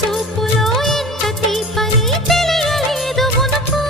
చూపులో ఎంత తీపని తెలియలేదు మునుపు.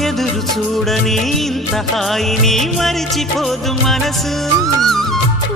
ఎదురు చూడని ఇంత హాయిని మరిచిపోదు మనసు.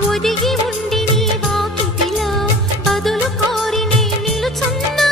ఒదిగి ఉండి నీ వాకిటిలో బదులు కోరి నే నిలుచున్నా.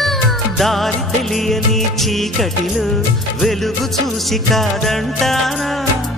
దారి తెలియని చీకటిలో వెలుగు చూసి కాదంటానా.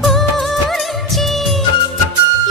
ఊరించి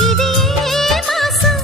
ఇది ఏ మాసం?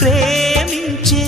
ప్రేమించే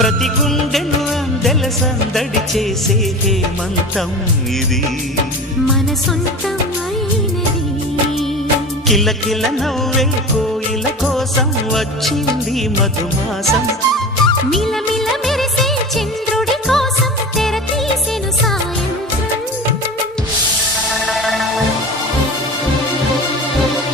ప్రతి గుండెను అందెల సందడి చేసే హేమంతం ఇది. మన సొంతం అయినది. కిలకిల నవ్వే కోయిల కోసం వచ్చింది మధుమాసం.